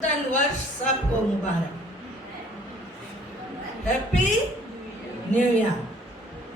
नूतन वर्ष सबको मुबारक। Happy new year.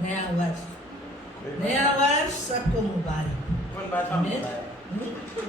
नया वर्ष सबको मुबारक। कौन भाषा में बोला है?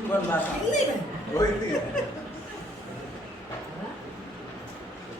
कौन भाषा में? हिंदी में। वो हिंदी है।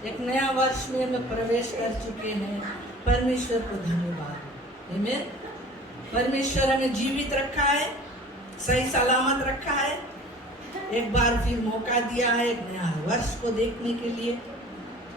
एक नया वर्ष में हम प्रवेश कर चुके हैं। परमेश्वर को धन्यवाद। आमीन। परमेश्वर हमें जीवित रखा है, सही सलामत रखा है, एक बार फिर मौका दिया है एक नया वर्ष को देखने के लिए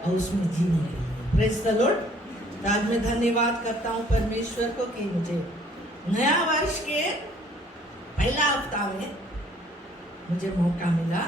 और उसमें जीने के लिए। Praise the Lord. आज मैं धन्यवाद करता हूँ परमेश्वर को कि मुझे नया वर्ष के पहला हफ्ता में मुझे मौका मिला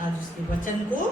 आज उसके वचन को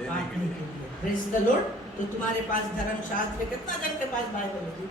बांटने के लिए। Praise the Lord. तो तुम्हारे पास धर्मशास्त्र, कितना जन के पास बाइबल है?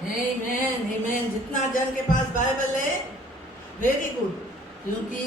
आमीन, आमीन। जितना जन के पास बाइबल है वेरी गुड, क्योंकि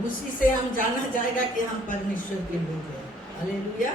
उसी से हम जाना जाएगा कि हम परमेश्वर के लोग हैं। हालेलुया।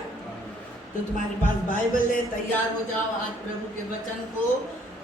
तो तुम्हारे पास बाइबल है, तैयार हो जाओ आज प्रभु के वचन को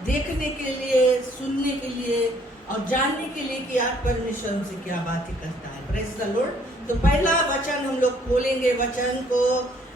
देखने के लिए, सुनने के लिए और जानने के लिए कि आज परमेश्वर हमसे क्या बातें करता है। Praise the Lord. तो पहला वचन हम लोग खोलेंगे वचन को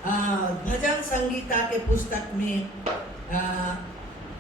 भजन संगीता के पुस्तक में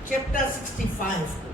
चैप्टर 65 को,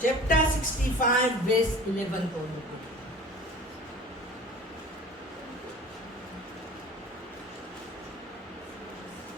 चैप्टर 65 वर्स 11 को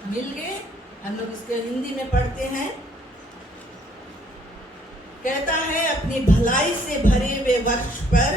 मिल गए। हम लोग इसके हिंदी में पढ़ते हैं। कहता है, अपनी भलाई से भरे हुए वर्ष पर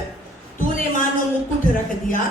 तूने मानो मुकुट रख दिया,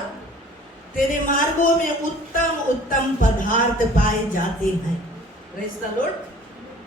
तेरे मार्गों में उत्तम उत्तम पदार्थ पाए जाते हैं। Praise the Lord.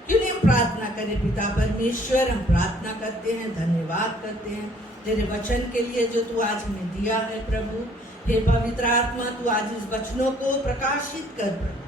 क्यों नहीं हम प्रार्थना करें? पिता परमेश्वर, हम प्रार्थना करते हैं, धन्यवाद करते हैं तेरे वचन के लिए जो तू आज हमें दिया है प्रभु। हे पवित्र आत्मा, तू आज इस वचनों को प्रकाशित कर प्रभु,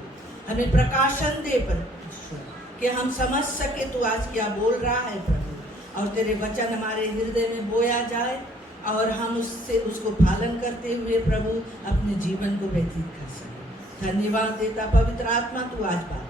हमें प्रकाशन दे परमेश्वर कि हम समझ सके तू आज क्या बोल रहा है प्रभु, और तेरे वचन हमारे हृदय में बोया जाए और हम उससे उसको पालन करते हुए प्रभु अपने जीवन को व्यतीत कर सके। धन्यवाद देता पवित्र आत्मा, तू आज बात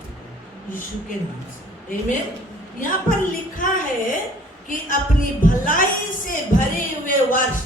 यीशु के नाम से। आमीन। यहाँ पर लिखा है कि अपनी भलाई से भरे हुए वर्ष,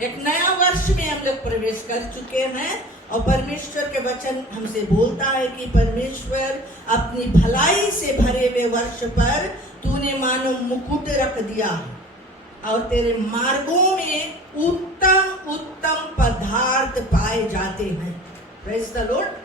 एक नया वर्ष में हम लोग प्रवेश कर चुके हैं और परमेश्वर के वचन हमसे बोलता है कि परमेश्वर अपनी भलाई से भरे हुए वर्ष पर तूने मानो मुकुट रख दिया है और तेरे मार्गों में उत्तम उत्तम पदार्थ पाए जाते हैं। Praise the Lord.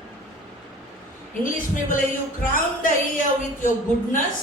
इंग्लिश में बोले, you crown the year with your goodness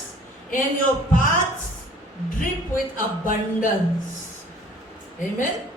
and your paths drip with abundance. आमीन।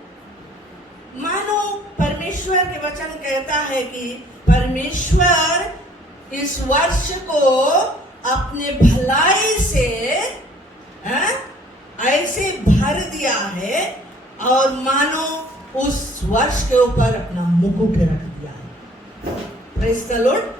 मानो परमेश्वर के वचन कहता है कि परमेश्वर इस वर्ष को अपने भलाई से ऐसे भर दिया है और मानो उस वर्ष के ऊपर अपना मुकुट रख दिया है। Praise the Lord.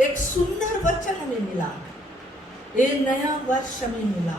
एक सुंदर वचन हमें मिला, एक नया वर्ष हमें मिला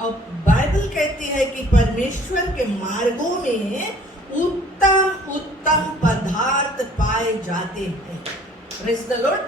और बाइबल कहती है कि परमेश्वर के मार्गों में उत्तम उत्तम पदार्थ पाए जाते हैं। Praise the Lord.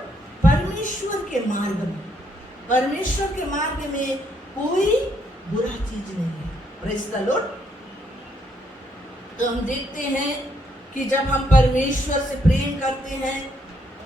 परमेश्वर के मार्ग में, परमेश्वर के मार्ग में कोई बुरा चीज नहीं है। Praise the Lord. तो हम देखते हैं कि जब हम परमेश्वर से प्रेम करते हैं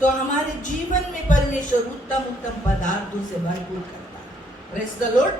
तो हमारे जीवन में परमेश्वर उत्तम उत्तम पदार्थों से भरपूर करता है। Praise the Lord.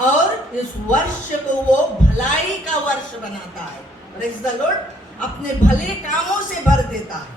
और इस वर्ष को वो भलाई का वर्ष बनाता है। Praise the Lord. अपने भले कामों से भर देता है।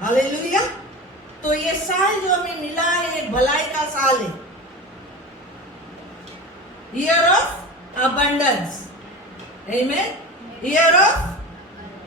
हालेलुया। तो ये साल जो हमें मिला है एक भलाई का साल है। Year of abundance. आमीन। Year of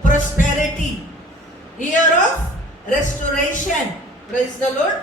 prosperity, year of restoration. Praise the Lord.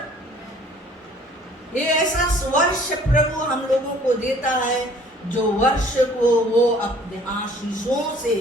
ये ऐसा वर्ष प्रभु हम लोगों को देता है जो वर्ष को वो अपने आशीषों से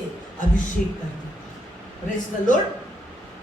अभिषेक करता है। Praise the Lord.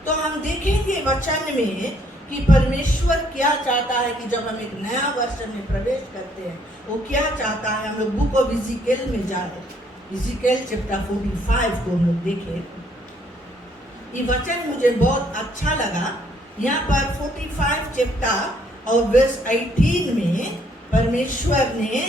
तो हम देखेंगे वचन में कि परमेश्वर क्या चाहता है कि जब हम एक नया वर्ष में प्रवेश करते हैं वो क्या चाहता है। हम लोग बुक ऑफ इज़िकिएल में जाए, इज़िकिएल चैप्टर 45 को हम लोग देखें। ये वचन मुझे बहुत अच्छा लगा। यहाँ पर 45 चैप्टर और वर्स 18 में परमेश्वर ने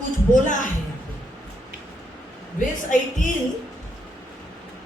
कुछ बोला है। वर्स 18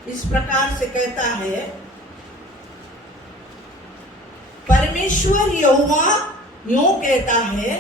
इस प्रकार से कहता है, परमेश्वर यहोवा यूं कहता है,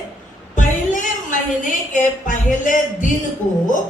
पहले महीने के पहले दिन को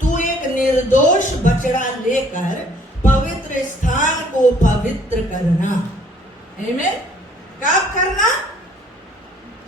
तू एक निर्दोष बछड़ा लेकर पवित्र स्थान को पवित्र करना। आमीन। कब करना?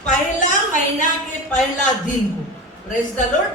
पहला महीना के पहला दिन को। Praise the Lord.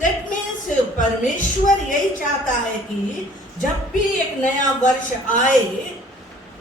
That means परमेश्वर यही चाहता है कि जब भी एक नया वर्ष आए,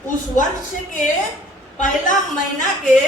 उस वर्ष के पहला महीना के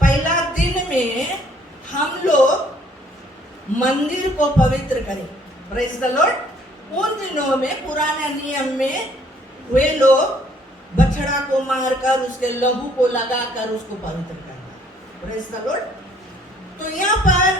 पहला दिन में हम लोग मंदिर को पवित्र करें। Praise the Lord. उन दिनों में पुराने नियम में वे लोग बछड़ा को मारकर उसके लहू को लगाकर उसको पवित्र करना। Praise the Lord. तो यहाँ पर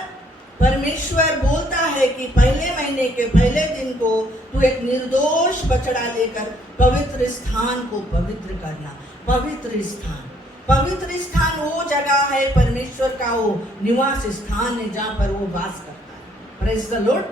परमेश्वर बोलता है कि पहले महीने के पहले दिन को तू एक निर्दोष बछड़ा लेकर पवित्र स्थान को पवित्र करना। पवित्र स्थान, पवित्र स्थान वो जगह है, परमेश्वर का वो निवास स्थान है जहाँ पर वो वास करता है। Praise the Lord.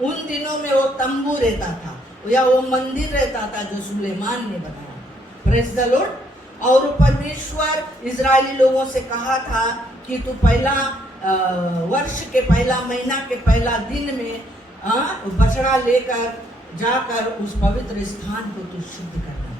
उन दिनों में वो तंबू रहता था या वो मंदिर रहता था जो सुलेमान ने बनाया। Praise the Lord. और परमेश्वर इजरायली लोगों से कहा था कि तू पहला वर्ष के पहला महीना के पहला दिन में बछड़ा लेकर जाकर उस पवित्र स्थान को तू शुद्ध करना,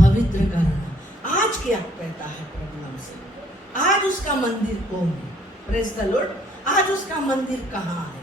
पवित्र करना। आज क्या कहता है प्रभु हमसे? आज उसका मंदिर कौन है? Praise the Lord. आज उसका मंदिर कहाँ है?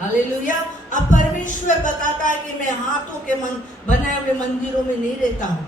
हालेलुया। अब परमेश्वर बताता है कि मैं हाथों के बनाए हुए मंदिरों में नहीं रहता हूँ,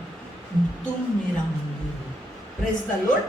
तुम मेरा मंदिर हो। Praise the Lord.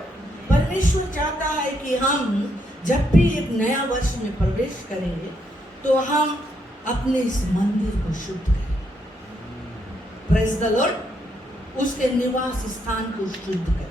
परमेश्वर चाहता है कि हम जब भी एक नया वर्ष में प्रवेश करें तो हम अपने इस मंदिर को शुद्ध करें। Praise the Lord. उसके निवास स्थान को शुद्ध करें,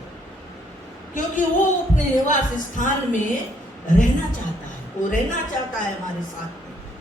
क्योंकि वो अपने निवास स्थान में रहना चाहता है। वो रहना चाहता है हमारे साथ में।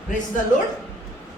Praise the Lord.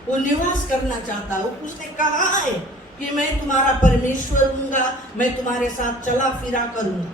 वो निवास करना चाहता है। उसने कहा है कि मैं तुम्हारा परमेश्वर हूँगा, मैं तुम्हारे साथ चला फिरा करूँगा,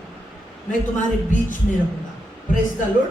मैं तुम्हारे बीच में रहूँगा। Praise the Lord.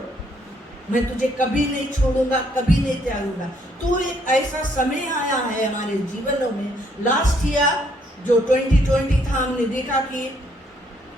मैं तुझे कभी नहीं छोड़ूंगा, कभी नहीं त्यागूंगा। तो एक ऐसा समय आया है हमारे जीवनों में। लास्ट ईयर जो 2020 था, हमने देखा कि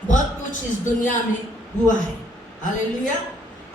बहुत कुछ इस दुनिया में हुआ है। हालेलुया।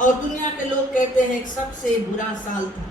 और दुनिया के लोग कहते हैं सबसे बुरा साल था,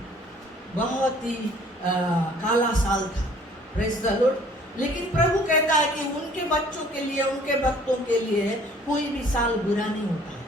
बहुत ही काला साल था। Praise the Lord. लेकिन प्रभु कहता है कि उनके बच्चों के लिए, उनके भक्तों के लिए कोई भी साल बुरा नहीं होता है।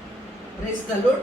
Praise the Lord.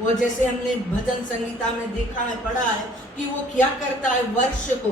वो जैसे हमने भजन संगीता में देखा है, पढ़ा है कि वो क्या करता है, वर्ष को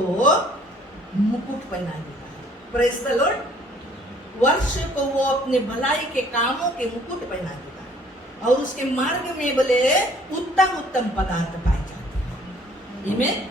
मुकुट पहना देता है। Praise the Lord. वर्ष को वो अपने भलाई के कामों के मुकुट पहना देता है और उसके मार्ग में बोले उत्तम उत्तम पदार्थ पाए जाते हैं। आमीन।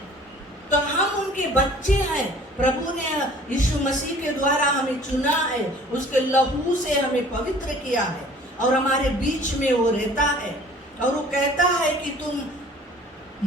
तो हम उनके बच्चे हैं। प्रभु ने यीशु मसीह के द्वारा हमें चुना है, उसके लहू से हमें पवित्र किया है और हमारे बीच में वो रहता है। और वो कहता है कि तुम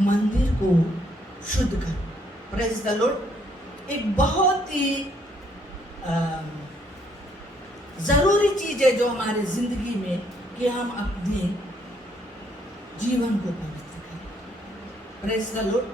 मंदिर को शुद्ध करो। Praise the Lord. एक बहुत ही जरूरी चीज है जो हमारे जिंदगी में, कि हम अपने जीवन को पवित्र करें। Praise the Lord.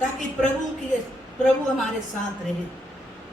ताकि प्रभु हमारे साथ रहे,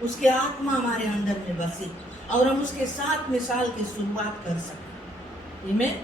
उसके आत्मा हमारे अंदर में बसे और हम उसके साथ में साल की शुरुआत कर सकें। आमीन।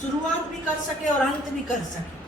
शुरुआत भी कर सके और अंत भी कर सके,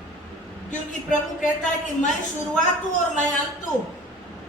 क्योंकि प्रभु कहता है कि मैं शुरुआत हूँ और मैं अंत हूँ।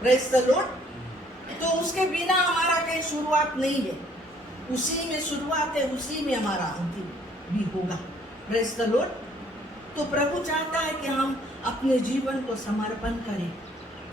Praise the Lord. तो उसके बिना हमारा कहीं शुरुआत नहीं है। उसी में शुरुआत है, उसी में हमारा अंत भी होगा। Praise the Lord. तो प्रभु चाहता है कि हम अपने जीवन को समर्पण करें।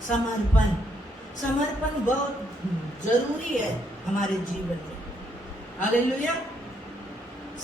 समर्पण बहुत जरूरी है हमारे जीवन में। हालेलुया।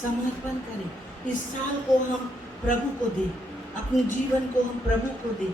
समर्पण करें। इस साल को हम प्रभु को दें, अपने जीवन को हम प्रभु को दें।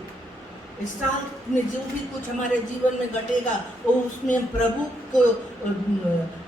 इस साल में जो भी कुछ हमारे जीवन में घटेगा वो उसमें हम प्रभु को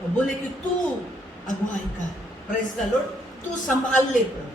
बोले कि तू अगुवाई कर। Praise the Lord. तू संभाल ले प्रभु,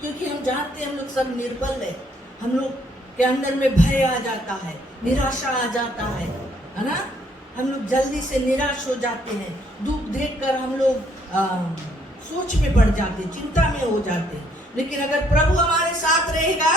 क्योंकि हम जानते हैं हम लोग सब निर्बल है। हम लोग के अंदर में भय आ जाता है, निराशा आ जाता है ना। हम लोग जल्दी से निराश हो जाते हैं। दुख देखकर हम लोग सोच में पड़ जाते, चिंता में हो जाते। लेकिन अगर प्रभु हमारे साथ रहेगा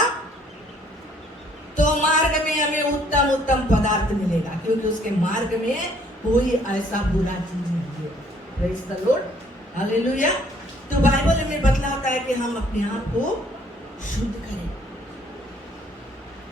तो मार्ग में हमें उत्तम उत्तम पदार्थ मिलेगा, क्योंकि उसके मार्ग में कोई ऐसा बुरा चीज नहीं है। Praise the Lord, hallelujah. तो बाइबल में बतलाता है कि हम अपने आप को शुद्ध करें।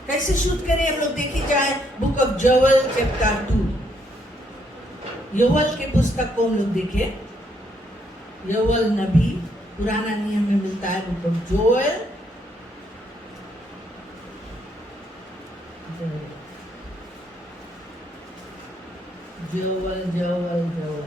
कैसे शुद्ध करें हम लोग देखी जाए बुक ऑफ जोएल चैप्टर 2। योएल के पुस्तक को हम लोग देखें। योएल नबी, पुराना नियम में मिलता है book of Joel. Joel Joel Joel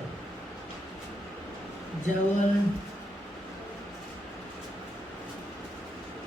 Joel,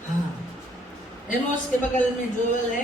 हाँ, एमोस के बगल में जोएल है,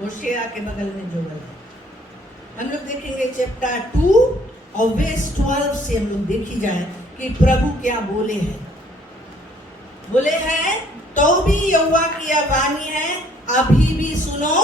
होशेया के बगल में जोएल है। हम लोग देखेंगे चैप्टर 2 और वर्स 12 से हम लोग देखी जाए कि प्रभु क्या बोले हैं। बोले हैं, तो भी यहोवा की यह वाणी है, अभी भी सुनो,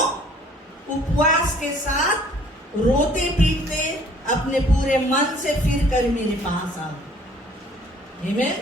उपवास के साथ रोते पीटते अपने पूरे मन से फिर कर मेरे पास आओ। आमीन।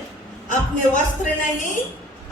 अपने वस्त्र नहीं,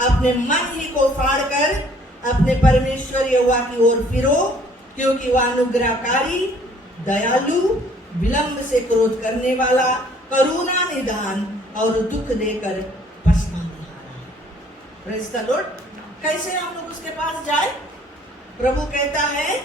अपने मन ही को फाड़ कर अपने परमेश्वर यहोवा की ओर फिरो, क्योंकि वह अनुग्रहकारी, दयालु, विलंब से क्रोध करने वाला, करुणा निधान और दुख देकर पछताने वाला है। Praise the Lord. कैसे हम लोग उसके पास जाए? प्रभु कहता है,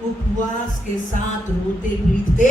उपवास के साथ रोते पीटते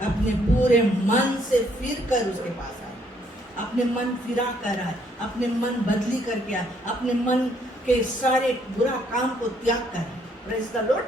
अपने पूरे मन से फिर कर उसके पास आए, अपने मन फिरा कर आए, अपने मन बदली करके आए, अपने मन के सारे बुरा काम को त्याग कर। Praise the Lord.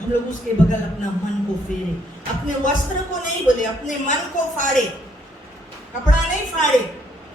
हम लोग उसके बगल अपना मन को फेरे, अपने वस्त्र को नहीं बोले, अपने मन को फाड़े, कपड़ा नहीं फाड़े।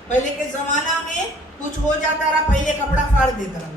पहले के जमाना में कुछ हो जाता रहा, पहले कपड़ा फाड़ देता रहा,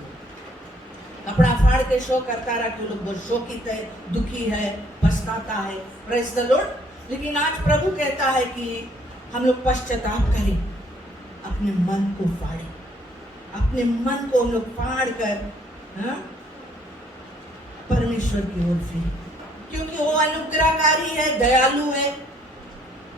कपड़ा फाड़ के शो करता रहा कि लोग बहुत शोकित है, दुखी है, पछताता है। Praise the Lord. लेकिन आज प्रभु कहता है कि हम लोग पश्चाताप करें, अपने मन को फाड़े, अपने मन को हम लोग फाड़ कर परमेश्वर की ओर फिरे, क्योंकि वो अनुग्रहकारी है, दयालु है,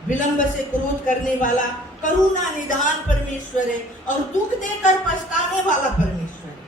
विलंब से क्रोध करने वाला, करुणा निधान परमेश्वर है और दुख देकर पछताने वाला परमेश्वर है।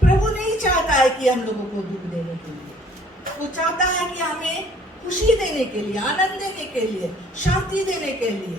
प्रभु नहीं चाहता है कि हम लोगों को दुख देने के लिए, वो चाहता है कि हमें खुशी देने के लिए, आनंद देने के लिए, शांति देने के लिए,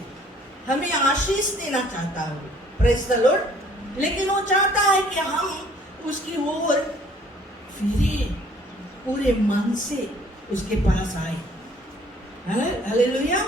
हमें आशीष देना चाहता है। Praise the Lord. लेकिन वो चाहता है कि हम उसकी ओर फिरे, पूरे मन से उसके पास आए। हालेलुया।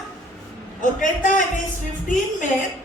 और कहता है वर्स 15 में,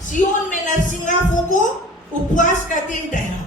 सियोन में नरसिंगा फूंको, उपवास का दिन ठहरा,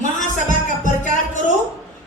महासभा का प्रचार करो,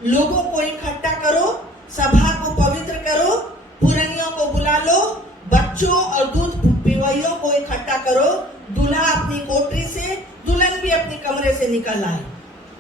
लोगों को इकट्ठा करो, सभा को पवित्र करो, पुरनियों को बुला लो, बच्चों और दूध पिवैयों को इकट्ठा करो, दूल्हा अपनी कोठरी से, दुल्हन भी अपने कमरे से निकल आए।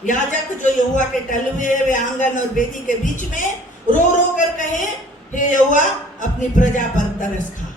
याजक जो यहोवा के टहले हुए वे आंगन और वेदी के बीच में रो रो कर कहे, हे यहोवा, अपनी प्रजा पर तरस खा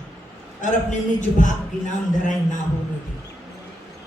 और अपने निज भाग की नाम धराई ना होने दी।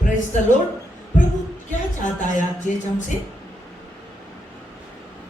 Praise the Lord. प्रभु क्या चाहता है आज चीज हमसे?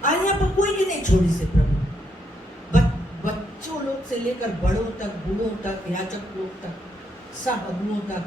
आज यहाँ पर कोई भी नहीं छोड़ी से प्रभु, बच्चों लोग से लेकर बड़ों तक, बूढ़ों तक, याजक लोग तक, सब अगुओं तक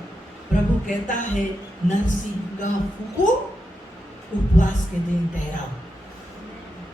प्रभु कहता है, नरसिंगा फूंको, उपवास के दिन ठहराओ।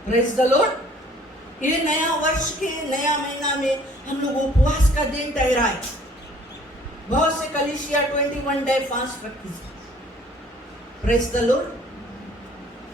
Praise the Lord. ये नया वर्ष के नया महीना में हम लोग उपवास का दिन ठहराए। बहुत से कलीसिया 21 डे फास्ट रखती है। Praise the Lord.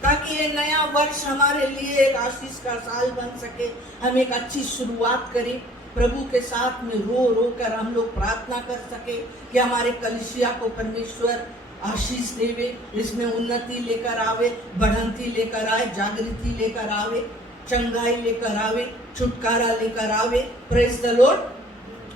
ताकि ये नया वर्ष हमारे लिए एक आशीष का साल बन सके, हम एक अच्छी शुरुआत करें, प्रभु के साथ में रो रो कर हम लोग प्रार्थना कर सके कि हमारे कलीसिया को परमेश्वर आशीष देवे, इसमें उन्नति लेकर आवे, बढ़ंती लेकर आए, जागृति लेकर आवे, चंगाई लेकर आवे, छुटकारा लेकर आवे। Praise the Lord.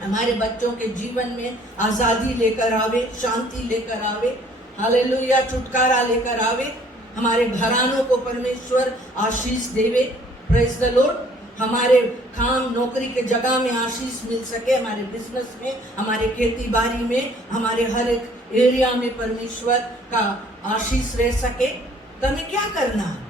हमारे बच्चों के जीवन में आजादी लेकर आवे, शांति लेकर आवे, हालेलुया, छुटकारा लेकर आवे। हमारे घरानों को परमेश्वर आशीष देवे। Praise the Lord. हमारे काम नौकरी के जगह में आशीष मिल सके, हमारे बिजनेस में, हमारे खेती बाड़ी में, हमारे हर एक एरिया में परमेश्वर का आशीष रह सके। तो हमें क्या करना है?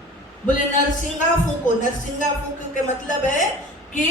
बोले नरसिंगा फूंको। नरसिंगा फूंको के मतलब है कि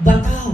बताओ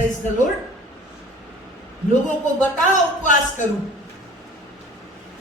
प्रेज द लॉर्ड। लोगों को बताओ उपवास करो,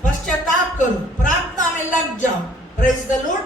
पश्चाताप करो, प्रार्थना में लग जाओ। Praise the Lord.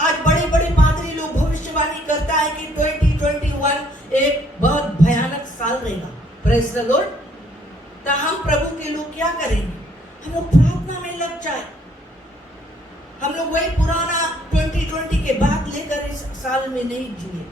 आज बड़े बड़े पादरी लोग भविष्यवाणी करता है कि 2021 एक बहुत भयानक साल रहेगा। Praise the Lord. तो हम प्रभु के लोग क्या करेंगे? हम लोग प्रार्थना में लग जाए। हम लोग वही पुराना 2020 के बाद लेकर इस साल में नहीं जिए।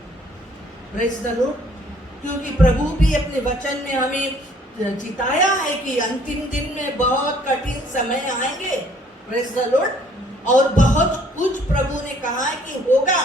Praise the Lord. क्योंकि प्रभु भी अपने वचन में हमें चिताया है कि अंतिम दिन में बहुत कठिन समय आएंगे। Praise the Lord. और बहुत कुछ प्रभु ने कहा है कि होगा।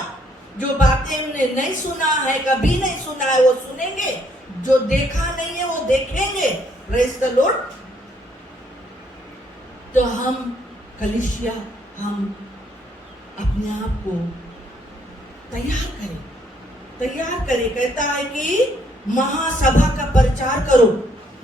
जो बातें हमने नहीं सुना है, कभी नहीं सुना है, वो सुनेंगे। जो देखा नहीं है वो देखेंगे। Praise the Lord. तो हम कलीसिया, हम अपने आप को तैयार करें। कहता है कि महासभा का प्रचार करो।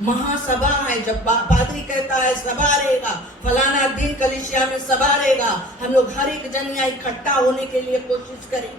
महासभा है। जब पादरी कहता है सभा रहेगा, फलाना दिन कलीसिया में सभा रहेगा, हम लोग हर एक जन यहाँ इकट्ठा होने के लिए कोशिश करें।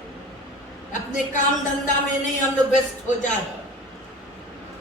अपने काम धंधा में नहीं हम लोग व्यस्त हो जाए।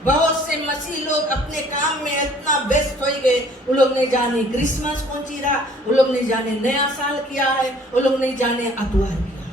बहुत से मसीह लोग अपने काम में इतना व्यस्त हो गए, वो लोग नहीं जाने क्रिसमस कौन सी रहा, वो लोग नहीं जाने नया साल किया है, वो लोग नहीं जाने अतवार किया।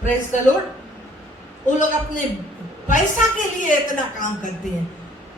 Praise the Lord. वो लोग अपने पैसा के लिए इतना काम करते हैं,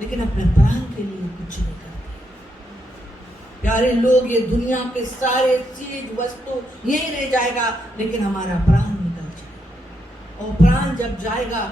लेकिन अपने प्राण के लिए कुछ नहीं करते। प्यारे लोग, ये दुनिया के सारे चीज वस्तु यही रह जाएगा, लेकिन हमारा प्राण निकल जाएगा। और प्राण जब जाएगा,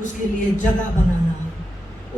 उसके लिए जगह बनाना है।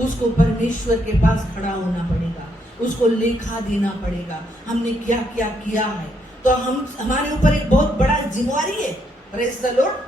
उसको परमेश्वर के पास खड़ा होना पड़ेगा, उसको लेखा देना पड़ेगा। हमने क्या क्या किया है। तो हमारे ऊपर एक बहुत बड़ा जिम्मेवारी है। Praise the Lord.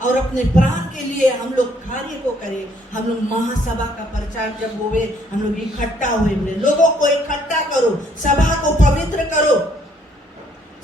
और अपने प्राण के लिए हम लोग कार्य को करें। हम लोग महासभा का प्रचार जब हुए, हम लोग इकट्ठा हुए, लोगों को इकट्ठा करो, सभा को पवित्र करो,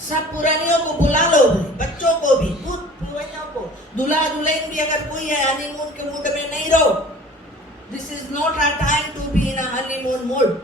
सब पुरानियों को बुला लो, बच्चों को भी, पुरानियों को, दूल्हा दुल्हन भी अगर कोई है हनीमून के मूड में नहीं रहो। This is not a time to be in a honeymoon mood.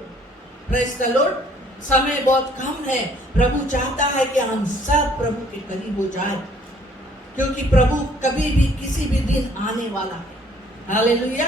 Praise the lord. समय बहुत कम है। प्रभु चाहता है कि हम सब प्रभु के करीब हो जाए, क्योंकि प्रभु कभी भी किसी भी दिन आने वाला है। हालेलुया।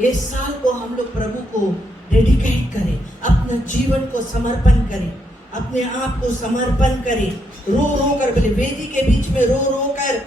इस साल को हम लोग प्रभु को डेडिकेट करें, अपना जीवन को समर्पण करें, अपने आप को समर्पण करें। रो रो कर, बोले वेदी के बीच में रो रो कर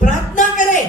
प्रार्थना करें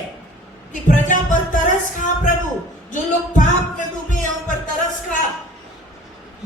कि प्रजा पर तरस खा प्रभु। जो लोग पाप में डूबे हैं उन पर तरस खा।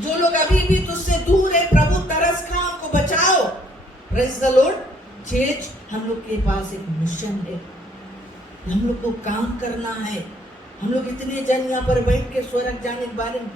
जो लोग अभी भी तुझसे दूर है प्रभु, तरस खा, उनको बचाओ। Praise the Lord. चर्च, हम लोग के पास एक मिशन है। हम लोग को काम करना है। हम लोग इतने जन यहाँ पर बैठ के स्वर्ग जाने के बारे में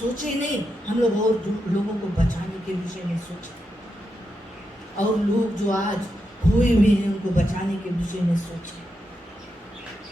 सोचे नहीं। हम लोग और लोगों को बचाने के विषय में सोचे, और लोग जो आज खोए हुए हैं उनको बचाने के विषय में सोचे।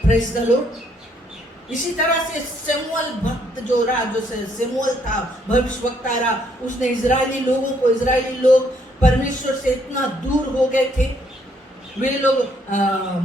Praise the Lord. इसी तरह से शमूएल भक्त जो रहा, जो शमूएल था, भविष्यवक्ता रहा, उसने इजरायली लोगों को, इजरायली लोग परमेश्वर से इतना दूर हो गए थे। वे लोग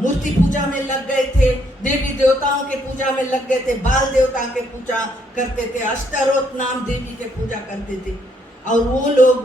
मूर्ति पूजा में लग गए थे, देवी देवताओं के पूजा में लग गए थे, बाल देवता के पूजा करते थे, अष्टारोत नाम देवी के पूजा करते थे। और वो लोग,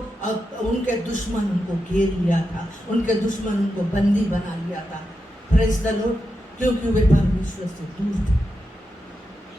उनके दुश्मन उनको घेर लिया था, उनके दुश्मन उनको बंदी बना लिया था। Praise the Lord. क्योंकि वे परमेश्वर से दूर थे।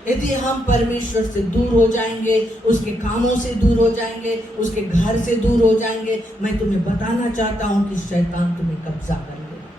यदि हम परमेश्वर से दूर हो जाएंगे, उसके कामों से दूर हो जाएंगे, उसके घर से दूर हो जाएंगे, मैं तुम्हें बताना चाहता हूं कि शैतान तुम्हें कब्जा कर लेगा।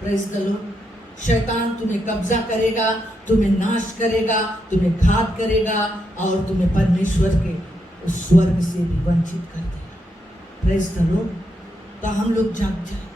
Praise the Lord. शैतान तुम्हें कब्जा करेगा, तुम्हें नाश करेगा, तुम्हें घात करेगा, और तुम्हें परमेश्वर के उस स्वर्ग से भी वंचित कर देगा। Praise the Lord. तो हम लोग जाग जाए,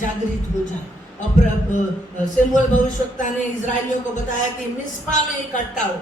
जागृत हो जाए। और शमूएल भविष्यवक्ता ने इजरायलियों को बताया कि मिस्पा में इकट्ठा हो।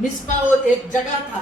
मिस्पा वो एक जगह था।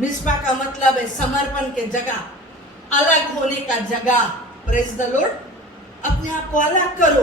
मिस्पा का मतलब है समर्पण के जगह, अलग होने का जगह। Praise the Lord. अपने आप को अलग करो,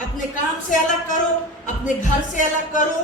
अपने काम से अलग करो, अपने घर से अलग करो,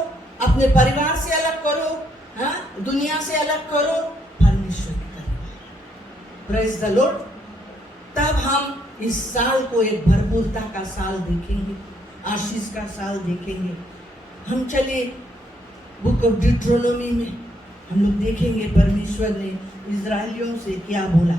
अपने परिवार से अलग करो, हाँ, दुनिया से अलग करो, परमेश्वर के करीब। Praise the Lord. तब हम इस साल को एक भरपूरता का साल देखेंगे, आशीष का साल देखेंगे। हम चले बुक ऑफ डिट्रोनोमी में, हम लोग देखेंगे परमेश्वर ने इजरायलियों से क्या बोला।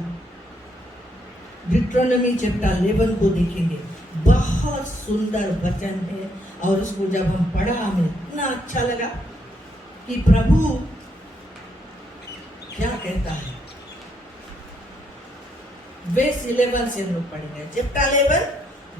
डिट्रोनोमी चैप्टर 11 को देखेंगे। बहुत सुंदर वचन है, और उसको जब हम पढ़ा हमें इतना अच्छा लगा कि प्रभु क्या कहता है। वेस 11 से हम लोग पढ़ेंगे, चैप्टर 11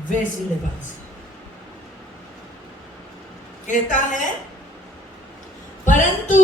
वेस 11 से कहता है, परंतु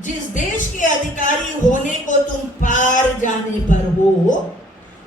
जिस देश के अधिकारी होने को तुम पार जाने पर हो,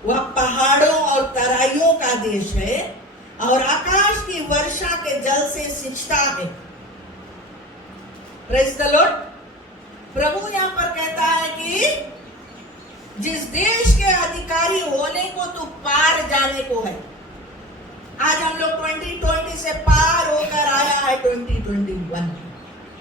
वह पहाड़ों और तराइयों का देश है और आकाश की वर्षा के जल से सिंचता है। Praise the Lord. प्रभु यहाँ पर कहता है कि जिस देश के अधिकारी होने को तू पार जाने को है। आज हम लोग 2020 से पार होकर आया है 2021।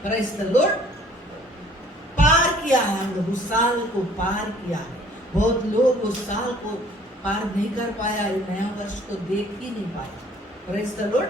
Praise the Lord. पार किया है हम लोग, उस साल को पार किया है। बहुत लोग उस साल को पार नहीं कर पाया, नया वर्ष को देख ही नहीं पाया। Praise the Lord.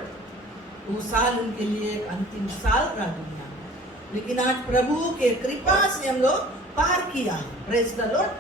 वो साल उनके लिए एक अंतिम साल रहा दुनिया में, लेकिन आज प्रभु के कृपा से हम लोग पार किया है। Praise the Lord.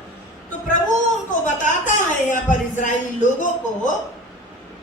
तो प्रभु उनको बताता है यहाँ पर इजरायली लोगों को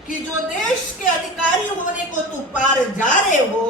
कि जो देश के अधिकारी होने को तू पार जा रहे हो,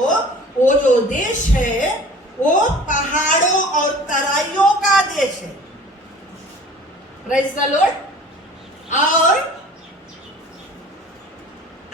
वो जो देश है वो पहाड़ों और तराइयों का देश है। Praise the Lord. और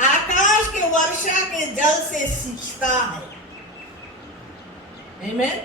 आकाश के वर्षा के जल से सिंचता है। आमीन।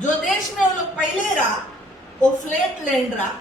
जो देश में वो लोग पहले रहा वो फ्लैट लैंड रहा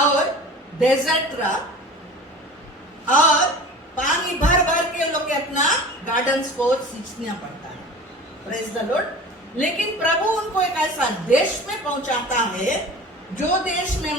और डेजर्ट रहा और पानी भर भर के वो लोग के अपना गार्डन्स को सींचना पड़ता है। Praise the Lord. लेकिन प्रभु उनको एक ऐसा देश में पहुंचाता है जो देश में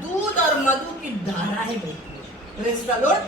दूध और मधु की धाराएं बहती है। Praise the Lord.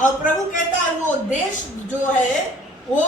और प्रभु कहता है वो देश जो है वो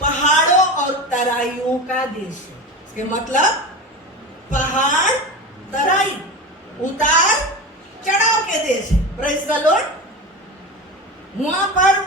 पहाड़ों और तराइयों का देश है। इसके मतलब पहाड़ तराई उतार चढ़ाव के देश है। Praise the Lord. वहां पर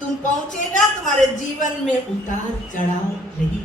तुम पहुंचेगा, तुम्हारे जीवन में उतार चढ़ाव नहीं,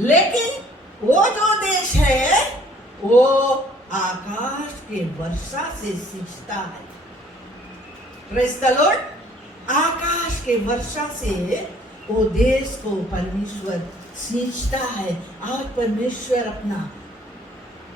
लेकिन वो जो देश है वो आकाश के वर्षा से सिंचता है। Praise the Lord. आकाश के वर्षा से वो देश को परमेश्वर सींचता है। आज परमेश्वर अपना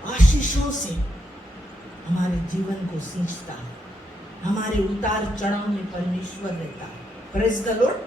आशीषों से हमारे जीवन को सींचता है। हमारे उतार चढ़ाव में परमेश्वर रहता है। Praise the Lord.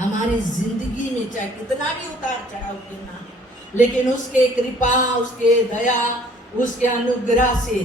हमारी जिंदगी में चाहे कितना भी उतार चढ़ाव क्यों ना है, लेकिन उसके कृपा, उसके दया, उसके अनुग्रह से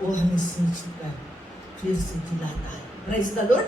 वो हमें सींचकर फिर से जिलाता है। Praise the Lord.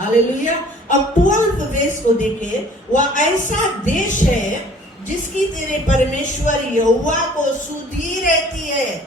हालेलुया। अब 12 वेस को देखे, वह ऐसा देश है जिसकी तेरे परमेश्वर यहोवा को सुधि रहती है।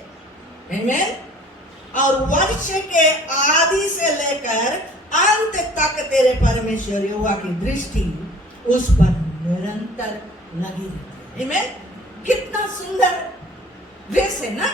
आमीन। और वर्ष के आदि से लेकर अंत तक तेरे परमेश्वर यहोवा की दृष्टि उस पर निरंतर लगी रहती है। आमीन। कितना सुंदर वेस है ना।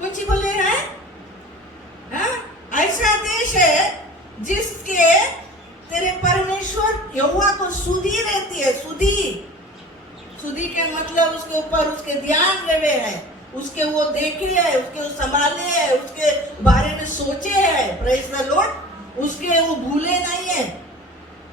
कुछ बोले हैं ऐसा देश है जिसके तेरे परमेश्वर यहोवा को सुधि रहती है। सुधि के मतलब उसके ऊपर उसके ध्यान रहे है, उसके वो देखे है, उसके वो संभाले है, उसके बारे में सोचे है। Praise the Lord. उसके वो भूले नहीं है,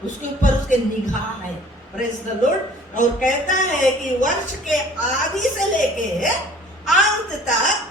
उसके ऊपर उसके निगाह है। Praise the Lord. और कहता है कि वर्ष के आदि से लेके अंत तक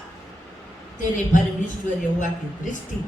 तेरे परमेश्वर यहोवा की दृष्टि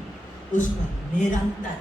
उस पर निरंतर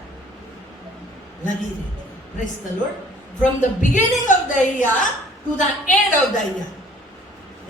लगी रहती है। Praise the lord. From the beginning of the year to the end of the year.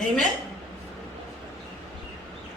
आमीन।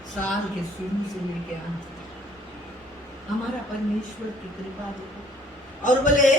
साल के शुरू से लेके अंत तक हमारा परमेश्वर की कृपा देखो। और बोले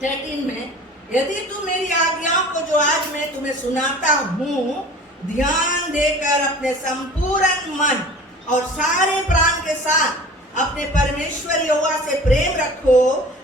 13 में, यदि तू मेरी आज्ञाओं को जो आज मैं तुम्हें सुनाता हूँ ध्यान देकर अपने संपूर्ण मन और सारे प्राण के साथ अपने परमेश्वर यहोवा से प्रेम रखो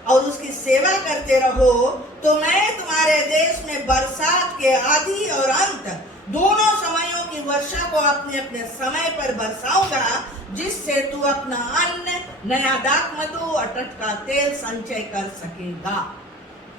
और उसकी सेवा करते रहो, तो मैं तुम्हारे देश में बरसात के आदि और अंत दोनों समयों की वर्षा को अपने अपने समय पर बरसाऊंगा, जिससे तू अपना अन्न, नया दाख मधु और टटका तेल संचय कर सकेगा।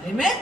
आमीन।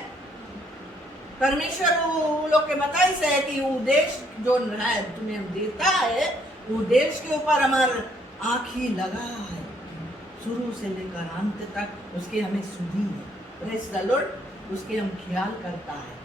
परमेश्वर वो लोग के बताई से है कि वो देश जो है तुम्हें देता है, वो देश के ऊपर हमारा आँखी लगा है। शुरू से लेकर अंत तक उसकी हमें सुधी है। प्रेज द लॉर्ड, उसके हम ख्याल करता है।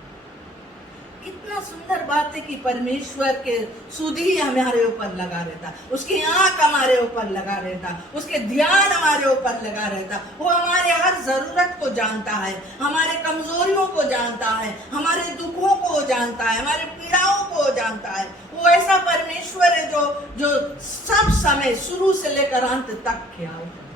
कितना सुंदर बात है कि परमेश्वर के सुधी हमारे ऊपर लगा रहता, उसकी आंख हमारे ऊपर लगा रहता, उसके ध्यान हमारे ऊपर लगा रहता। वो हमारे हर जरूरत को जानता है, हमारे कमजोरियों को जानता है, हमारे दुखों को जानता है, हमारे पीड़ाओं को जानता है। वो ऐसा परमेश्वर है जो सब समय शुरू से लेकर अंत तक ख्याल करता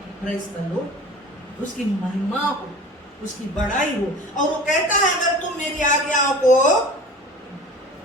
है। प्रेज द लॉर्ड, उसकी महिमा हो, उसकी बड़ाई हो। और वो कहता है अगर तुम मेरी आज्ञाओं को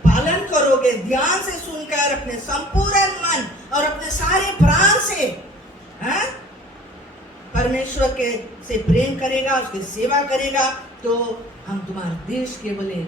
पालन करोगे, ध्यान से सुनकर अपने संपूर्ण मन और अपने सारे प्राण से परमेश्वर के से प्रेम करेगा, उसकी सेवा करेगा, तो हम तुम्हारे देश के बोले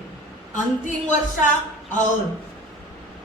अंतिम वर्षा और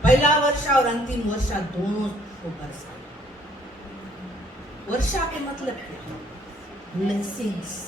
पहला वर्षा और अंतिम वर्षा दोनों को बरसाए। वर्षा के मतलब क्या है? Blessings.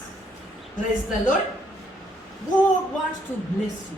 Praise the Lord. God wants to bless you.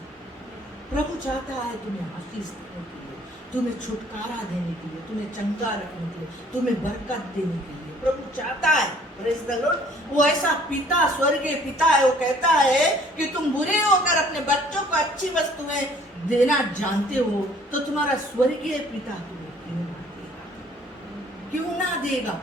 प्रभु चाहता है तुम्हें आशीष देने के लिए, तुम्हें छुटकारा देने के लिए, तुम्हें चंगा रखने के लिए, तुम्हें बरकत देने के लिए प्रभु चाहता है। Praise the Lord. वो ऐसा पिता, स्वर्गीय पिता है। वो कहता है कि तुम बुरे होकर अपने बच्चों को अच्छी वस्तुएं देना जानते हो, तो तुम्हारा स्वर्गीय पिता तुम्हें क्यों ना देगा? क्यों ना देगा?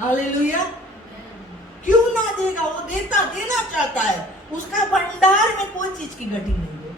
हालेलुया। क्यों ना देगा? वो देना चाहता है। उसका भंडार में कोई चीज की घटी नहीं है,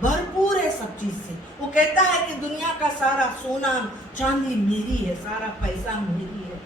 भरपूर है सब चीज से। वो कहता है कि दुनिया का सारा सोना चांदी मेरी है, सारा पैसा मेरी है,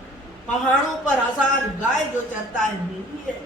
पहाड़ों पर 1000 गाय जो चरता है मेरी है।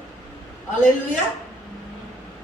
हालेलुया।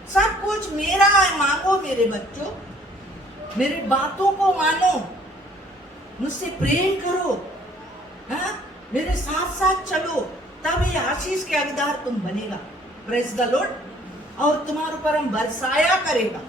सब कुछ मेरा है। मांगो मेरे बच्चों, मेरे बातों को मानो, मुझसे प्रेम करो, मेरे साथ साथ चलो, तब ये आशीष के हकदार तुम बनेगा। Praise the Lord. और तुम्हारे ऊपर हम बरसाया करेगा।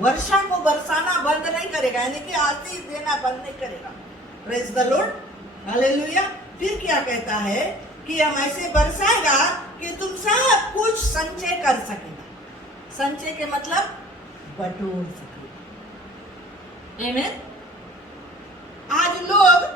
वर्षा को बरसाना बंद नहीं करेगा, यानी कि आशीष देना बंद नहीं करेगा। Praise the Lord. हालेलुया। फिर क्या कहता है कि हम ऐसे बरसाएगा कि तुम सब कुछ संचय कर सकेगा। संचय के मतलब बटोर सकेगा। आमीन। आज लोग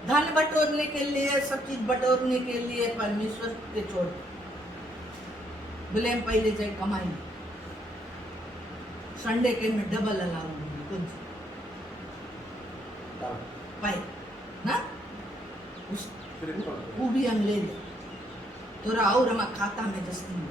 धन बटोरने के लिए, सब चीज बटोरने के लिए परमेश्वर के छोड़ बोले हम पहले जाए कमाई, संडे के में डबल अलाउ कुछ पाए ना, वो भी हम ले ले तो और हम खाता में जस्ती हो।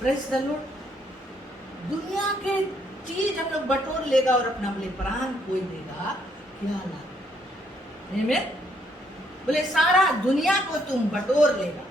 Praise the Lord. दुनिया के चीज हम लोग बटोर लेगा और अपना बोले प्राण खोई देगा, क्या लाभ? आमीन। बोले सारा दुनिया को तुम बटोर लेगा,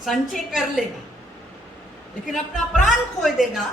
संचय कर लेगा, लेकिन अपना प्राण खोई देगा,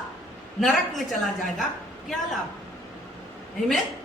नरक में चला जाएगा, क्या लाभ? आमीन।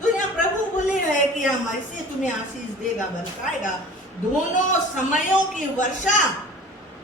तो यहाँ प्रभु बोले है कि हम ऐसे तुम्हें आशीष देगा, बरसाएगा। दोनों समयों की वर्षा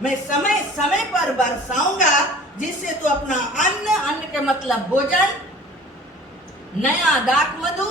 मैं समय समय पर बरसाऊंगा, जिससे तू अपना अन्न के मतलब भोजन, नया दाख मधु,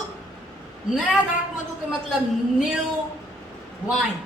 नया दाख मधु के मतलब न्यू वाइन,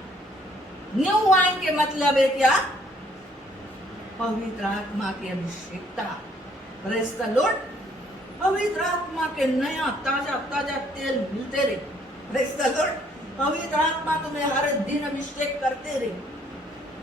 न्यू वाइन के मतलब है क्या? पवित्र आत्मा की अभिषेकता। Praise the Lord. पवित्र आत्मा के नया ताजा ताजा तेल मिलते रहे। Praise the Lord. पवित्र आत्मा तुम्हें हर दिन अभिषेक करते रहे,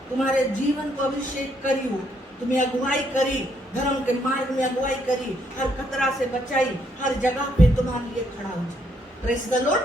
तुम्हारे जीवन को अभिषेक करी हो, तुम्हें अगुवाई करी, धर्म के मार्ग में अगुवाई करी, हर खतरा से बचाई, हर जगह पे तुम्हारे लिए खड़ा हो जाए। Praise the Lord.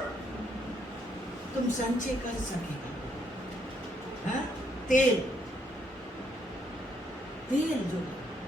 तुम संचय कर सकेगा। तेल जो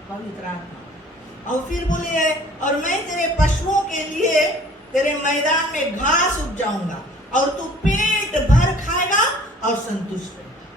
पवित्र आत्मा। और फिर बोले है, और मैं तेरे पशुओं के लिए तेरे मैदान में घास उपजाऊंगा, और तू पेट भर खाएगा और संतुष्ट रहेगा।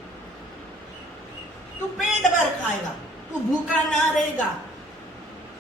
तू पेट भर खाएगा, तू भूखा ना रहेगा।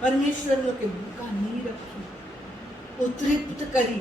परमेश्वर लोग के भूखा नहीं रखी, वो तृप्त करी।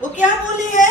वो क्या बोली है?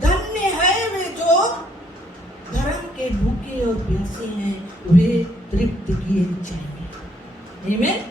धन्य है वे जो धर्म के भूखे और प्यासे हैं, वे तृप्त किए जाएंगे। आमीन।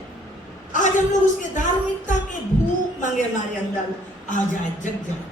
आज हम लोग उसके धार्मिकता के भूख मांगे हमारे अंदर आ जाए, जग जाए।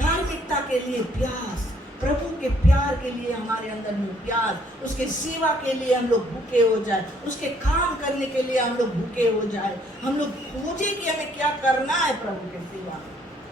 धार्मिकता के लिए प्यास, प्रभु के प्यार के लिए हमारे अंदर में प्यास, उसके सेवा के लिए हम लोग भूखे हो जाए, उसके काम करने के लिए हम लोग भूखे हो जाए। हम लोग खोजे कि हमें क्या करना है प्रभु के सेवा।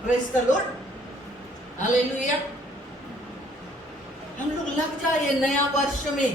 Praise the Lord. हालेलुया। हम लोग लग जाए ये नया वर्ष में,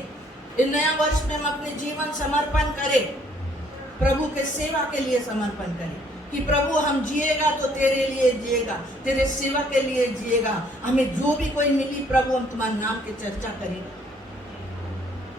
इस नया वर्ष में हम अपने जीवन समर्पण करें, प्रभु के सेवा के लिए समर्पण करें कि प्रभु हम जिएगा तो तेरे लिए जिएगा, तेरे सेवा के लिए जिएगा। हमें जो भी कोई मिली प्रभु हम तुम्हारे नाम की चर्चा करेगा,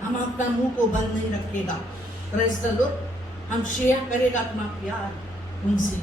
हम अपना मुंह को बंद नहीं रखेगा। Praise the Lord. हम शेयर करेगा तुम्हारा प्यार उनसे,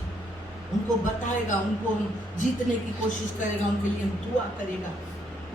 उनको बताएगा, उनको हम जीतने की कोशिश करेगा, उनके लिए हम दुआ करेगा,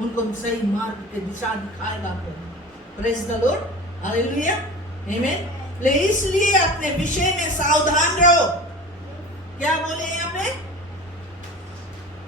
उनको हम सही मार्ग के दिशा दिखाएगा। Praise the Lord. हालेलुया। आमीन। इसलिए अपने विषय में सावधान रहो। क्या बोले यहाँ पे?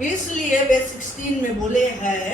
इसलिए वे 16 में बोले हैं,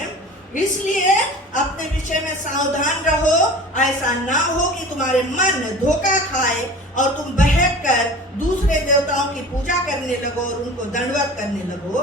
इसलिए अपने विषय में सावधान रहो, ऐसा ना हो कि तुम्हारे मन धोखा खाए और तुम बहक कर दूसरे देवताओं की पूजा करने लगो और उनको दंडवत करने लगो,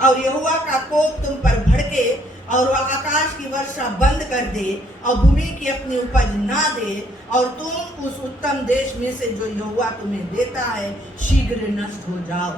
और यहोवा का कोप तुम पर भड़के और वह आकाश की वर्षा बंद कर दे और भूमि की अपनी उपज ना दे, और तुम उस उत्तम देश में से जो यहोवा तुम्हें देता है शीघ्र नष्ट हो जाओ।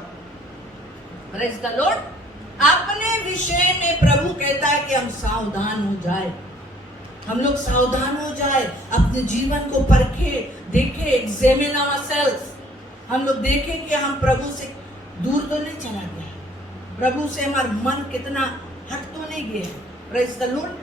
Praise the Lord. अपने विषय में प्रभु कहता है कि हम सावधान हो जाए, हम लोग सावधान हो जाए, अपने जीवन को परखे, देखे, एग्जामिन आवरसेल्व्स। हम लोग देखें कि हम प्रभु से दूर तो नहीं चला गया, प्रभु से हमारा मन कितना हट तो नहीं गया। Praise the Lord.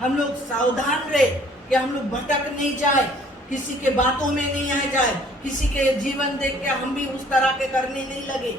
हम लोग सावधान रहे कि हम लोग भटक नहीं जाए, किसी के बातों में नहीं आ जाए, किसी के जीवन देख के हम भी उस तरह के करने नहीं लगे।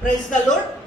Praise the Lord.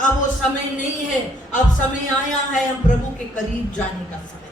अब वो समय नहीं है, अब समय आया है हम प्रभु के करीब जाने का समय,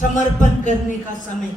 समर्पण करने का समय,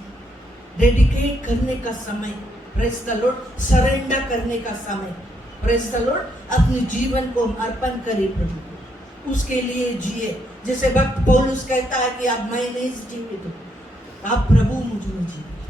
डेडिकेट करने का समय। Praise the Lord. सरेंडर करने का समय। Praise the Lord. अपने जीवन को अर्पण करें प्रभु को, उसके लिए जिए। जैसे भक्त पौलुस कहता है कि अब मैं नहीं जीवित हूँ, अब प्रभु मुझ में जीवित,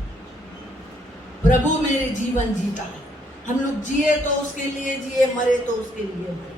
प्रभु मेरे जीवन जीता है। हम लोग जिए तो उसके लिए जिए, मरे तो उसके लिए मरे।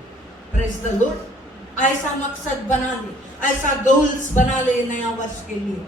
Praise the Lord. ऐसा मकसद बना ले, ऐसा गोल्स बना ले नया वर्ष के लिए।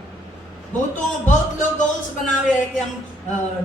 बहुत लोग गोल्स बनावे है कि हम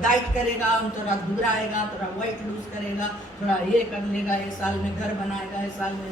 डाइट करेगा, हम थोड़ा घबराएगा, थोड़ा वेट लूज करेगा, थोड़ा ये कर लेगा, ये साल में घर बनाएगा, ये साल में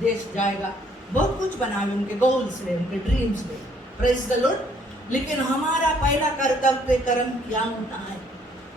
देश जाएगा। बहुत कुछ बनावे उनके गोल्स में, उनके ड्रीम्स में। Praise the Lord. लेकिन हमारा पहला कर्तव्य कर्म क्या होता है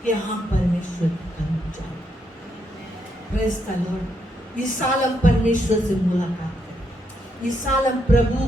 कि हम परमेश्वर के कर्म जाए। Praise the Lord. इस साल हम परमेश्वर से मुलाकात करें, इस साल हम प्रभु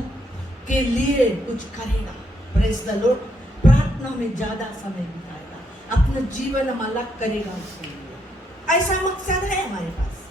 के लिए कुछ करेगा। Praise the Lord. प्रार्थना में ज्यादा समय बिताएगा, अपना जीवन हम अलग करेगा उसके लिए। ऐसा मकसद है हमारे पास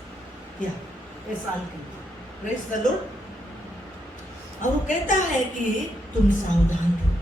क्या इस साल के लिए। Praise the Lord. और वो कहता है कि तुम सावधान रहो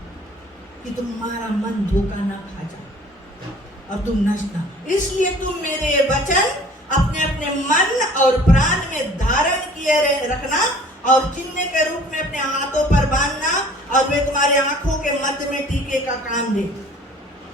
कि तुम्हारा मन धोखा ना खा जाए और तुम नष्ट ना। इसलिए तुम मेरे वचन अपने अपने मन और प्राण में धारण किए रखना और चिन्ह के रूप में अपने हाथों पर बांधना, और वे तुम्हारी आंखों के मध्य में टीके का काम दे।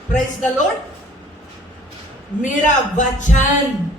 Praise the Lord. मेरा वचन।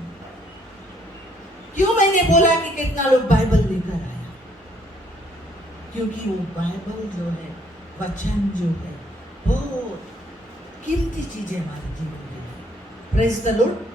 क्यों मैंने बोला कि कितना लोग बाइबल लेकर आया? क्योंकि वो बाइबल जो है, वचन जो है, बहुत कीमती चीज है हमारे जीवन के लिए। Praise the Lord.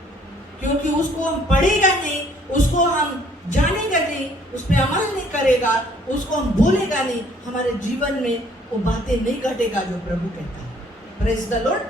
क्योंकि उसको हम पढ़ेगा नहीं, उसको हम जानेगा नहीं, उस पर अमल नहीं करेगा, उसको हम बोलेगा नहीं, हमारे जीवन में वो बातें नहीं घटेगा जो प्रभु कहता है। Praise the Lord.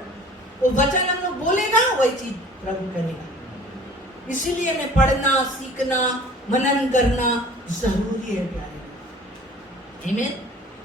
वो वचन हम लोग बोलेगा, वही चीज प्रभु करेगा। इसीलिए हमें पढ़ना, सीखना, मनन करना जरूरी है प्यारे। आमीन।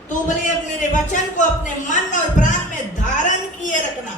तो बोले अब मेरे वचन को अपने मन और प्राण में धारण किए रखना।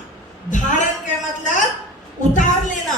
धारण का मतलब उतार लेना,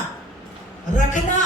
रखना,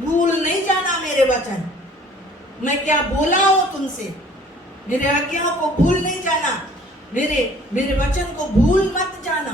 भूल नहीं जाना मेरे वचन। मैं क्या बोला हूं तुमसे, मेरे आज्ञाओं को भूल नहीं जाना, मेरे वचन को भूल मत जाना।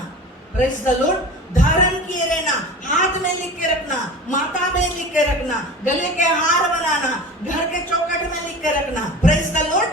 Praise the Lord. धारण किए रहना, हाथ में लिख के रखना, माथा में लिख के रखना, गले के हार बनाना, घर के चौखट में लिख के रखना। Praise the Lord.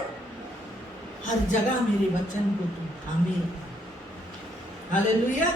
हर जगह मेरे वचन को तुम थामे रखना। हालेलुया।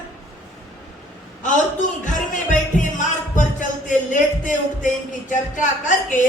और तुम घर में बैठे, मार्ग पर चलते, लेटते उठते इनकी चर्चा करके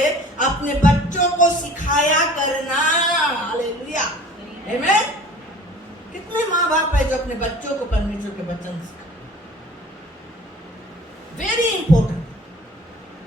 अपने बच्चों को सिखाया करना। हालेलुया। आमीन। कितने माँ बाप है जो अपने बच्चों को परमेश्वर के वचन सिखाते? Very important.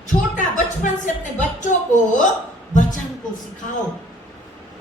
छोटा बचपन से अपने बच्चों को वचन उनको सिखाओ,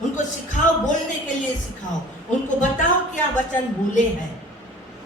उनको सिखाओ, बोलने के लिए सिखाओ, उनको बताओ क्या वचन बोले हैं,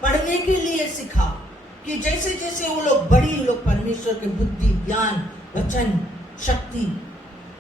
पढ़ने के लिए सिखाओ कि जैसे जैसे वो लोग बड़ी लोग परमेश्वर के बुद्धि, ज्ञान, वचन, शक्ति,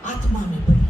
आत्मा में बढ़ी।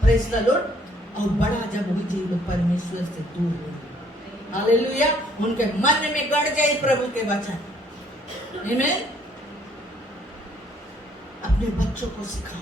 Praise the Lord. और बड़ा जब हो जाए लोग परमेश्वर से दूर हो, हालेलुया, उनके मन में गड़ जाए प्रभु के वचन। आमीन। अपने बच्चों को सिखाओ,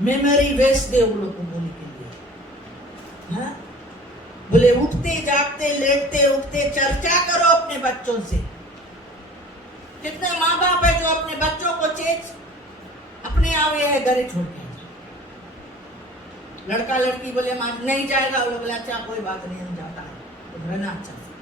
मेमोरी वेस्ट दे वो लोग को बोलने के लिए। हाँ? बोले उठते जागते लेटते उठते चर्चा करो अपने बच्चों से। कितने माँ बाप है जो अपने बच्चों को चेत अपने आवे है घरे छोड़ के, लड़का लड़की बोले माँ नहीं जाएगा, वो लोग बोले अच्छा कोई बात नहीं हम जाता है, तो रहना अच्छा से।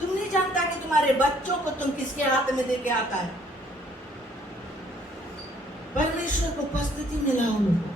तुम नहीं जानता कि तुम्हारे बच्चों को तुम किसके हाथ में देके आता है। परमेश्वर को उपस्थिति में लाओ, उनको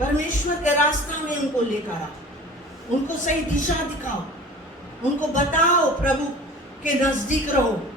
परमेश्वर के रास्ता में उनको लेकर आओ, उनको सही दिशा दिखाओ, उनको बताओ प्रभु के नजदीक रहो।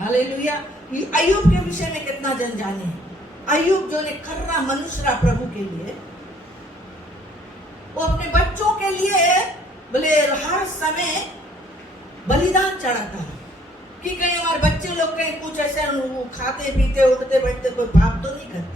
हालेलुया। अय्यूब के विषय में कितना जन जाने हैं। अय्यूब जो ने खर्रा मनुष्य रहा प्रभु के लिए, वो अपने बच्चों के लिए बोले हर समय बलिदान चढ़ाता है कि कहीं हमारे बच्चे लोग कहीं कुछ ऐसे खाते पीते उठते बैठते कोई पाप तो नहीं करते।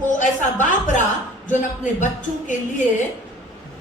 वो ऐसा बाप रहा जो न अपने बच्चों के लिए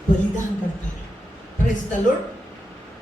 बलिदान करता है। Praise the Lord.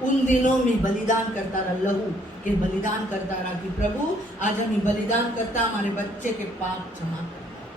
उन दिनों में बलिदान करता रहा, लहू के बलिदान करता रहा कि प्रभु आज हम बलिदान करता, हमारे बच्चे के पाप क्षमा करता,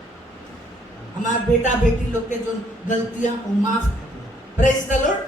हमारे बेटा बेटी लोग के जो गलतियां को माफ कर। Praise the Lord.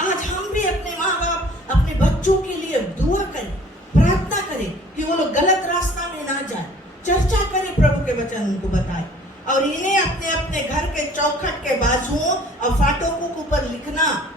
आज हम भी अपने माँ बाप अपने बच्चों के लिए दुआ करें, प्रार्थना करें कि वो लोग गलत रास्ता में ना जाए, चर्चा करें, प्रभु के वचन उनको बताएं और इन्हें अपने अपने घर के चौखट के बाजुओं और फाटकों के ऊपर लिखना,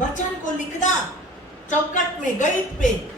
वचन को लिखना, चौखट में, गेट पे,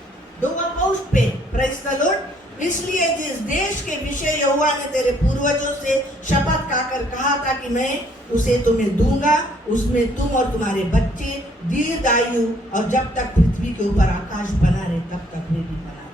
डोर पोस्ट पे। Praise the Lord. इसलिए जिस देश के विषय यहोवा ने तेरे पूर्वजों से शपथ खाकर कहा था कि मैं उसे तुम्हें दूंगा, उसमें तुम और तुम्हारे बच्चे दीर्घायु और जब तक पृथ्वी के ऊपर आकाश बना रहे तब तक वे भी बना रहे।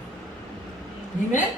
आमीन।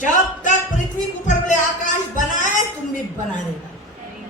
जब तक पृथ्वी के ऊपर आकाश बना है तुम भी बना रहेगा।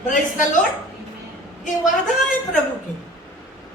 Praise the Lord. ये वादा है प्रभु के,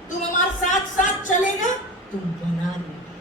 तुम हमारे साथ साथ चलेगा, तुम बना रहेगा,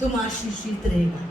तुम आशीषित रहेगा,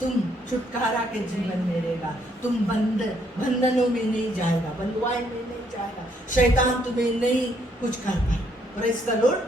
तुम छुटकारा के जीवन में रहेगा, तुम बंधनों में नहीं जाएगा, बंधुआई में नहीं जाएगा, शैतान तुम्हें नहीं कुछ कर पाए। Praise the Lord.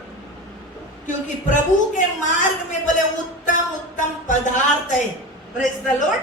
क्योंकि प्रभु के मार्ग में बोले उत्तम उत्तम पदार्थ है। Praise the Lord.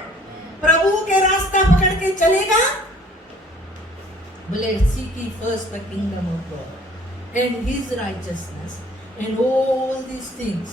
प्रभु के रास्ता पकड़ के चलेगा, बोले seek ye first the kingdom of God and his righteousness and all these things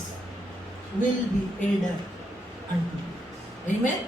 will be added unto you. Amen.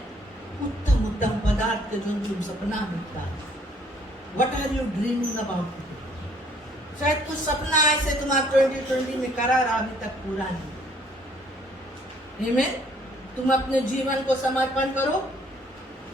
उत्तम उत्तम पदार्थ के जो तुम सपना देखता है। What are you dreaming about? शायद कुछ सपना ऐसे तुम्हारा 2020 में करा रहा, अभी तक पूरा नहीं। Amen. तुम अपने जीवन को समर्पण करो,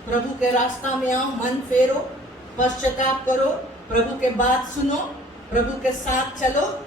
प्रभु के रास्ता में आओ, मन फेरो, पश्चाताप करो, प्रभु के बात सुनो, प्रभु के साथ चलो,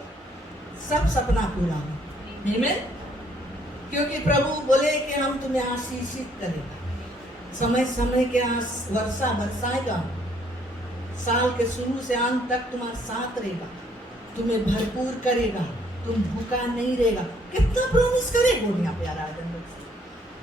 सब सपना पूरा हो। आमीन। क्योंकि प्रभु बोले कि हम तुम्हें आशीषित करेगा, समय समय के वर्षा बरसाएगा, साल के शुरू से अंत तक तुम्हारा साथ रहेगा, तुम्हें भरपूर करेगा, तुम भूखा नहीं रहेगा। कितना प्रॉमिस करे बोलिया प्यारा आदम लोग से।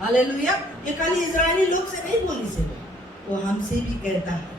हालेलुया। ये खाली इजरायली लोग से नहीं बोली से, वो हमसे भी कहता है।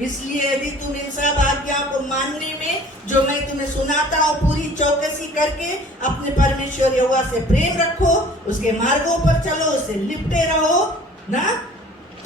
इसलिए यदि तुम इन सब आज्ञा को मानने में जो मैं तुम्हें सुनाता हूँ पूरी चौकसी करके अपने परमेश्वर यहोवा से प्रेम रखो, उसके मार्गों पर चलो, उसे लिपटे रहो ना,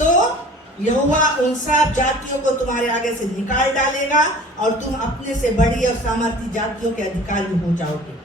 तो यहोवा उन सब जातियों को तुम्हारे आगे से निकाल डालेगा और तुम अपने से बड़ी और सामर्थी जातियों के अधिकारी हो जाओगे।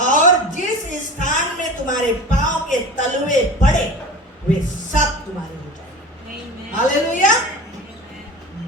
और जिस स्थान में तुम्हारे पांव के तलवे पड़े वे सब तुम्हारे हो जाएंगे। हालेलुया।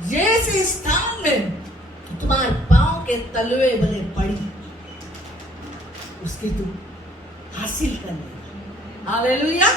जिस स्थान में तुम्हारे पांव के तलवे बने पड़ी उसके तुम हासिल कर लेगा। हालेलुया।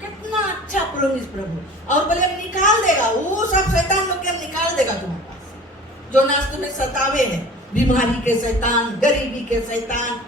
कितना अच्छा प्रॉमिस प्रभु। और बोले निकाल देगा, वो सब शैतान लोग के निकाल देगा तुम्हारे पास जो नाश तुम्हें सतावे है, बीमारी के शैतान, गरीबी के शैतान,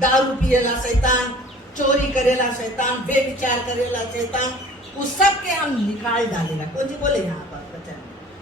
दारू पिएला शैतान, चोरी करेला शैतान, बेविचार करेला शैतान, उस सब के हम निकाल डालेगा। कौन जी बोले यहाँ पर वचन,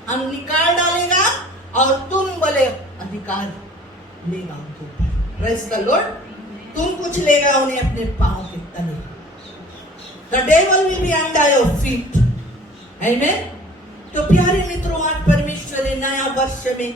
हम निकाल डालेगा और तुम बोले अधिकार लेगा उनके ऊपर। Praise the Lord. तुम कुछ लेगा उन्हें अपने पांव के तले। The devil will be under your feet. Amen? तो प्यारे मित्रों, आज परमेश्वर ने नया वर्ष में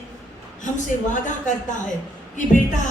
हमसे वादा करता है कि बेटा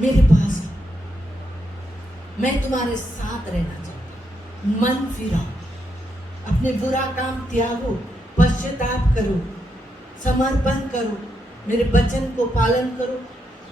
मेरे पास आओ, मैं तुम्हारे साथ रहना चाहता हूं। मन फिराओ, अपने बुरा काम त्यागो, पश्चाताप करो, समर्पण करो, मेरे वचन को पालन करो,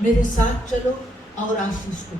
मेरे साथ चलो और आशीष को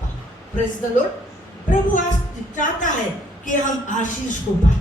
पाओ। Praise the Lord. प्रभु आज चाहता है कि हम आशीष को पाए।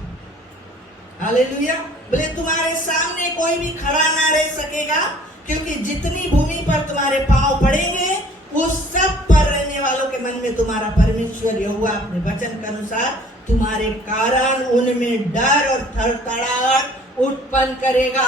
हालेलुया। बोले तुम्हारे सामने कोई भी खड़ा ना रह सकेगा, क्योंकि जितनी भूमि पर तुम्हारे पांव पड़ेंगे उस सब पर रहने वालों के मन में तुम्हारा परमेश्वर यहोवा अपने वचन के अनुसार तुम्हारे कारण उनमें डर और थरथराहट उत्पन्न करेगा।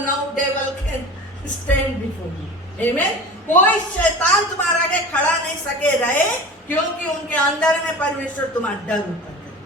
No devil can stand before you. Amen. कोई शैतान तुम्हारे आगे खड़ा नहीं सके रहे, क्योंकि उनके अंदर में परमेश्वर तुम्हारा डर उत्पन्न करे।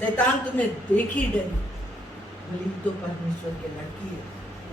शैतान तुम्हें देख ही डरे, बोली तो परमेश्वर की लड़की है,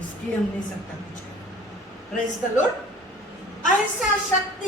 इसकी हम नहीं सकता कुछ। Praise the Lord. ऐसा शक्ति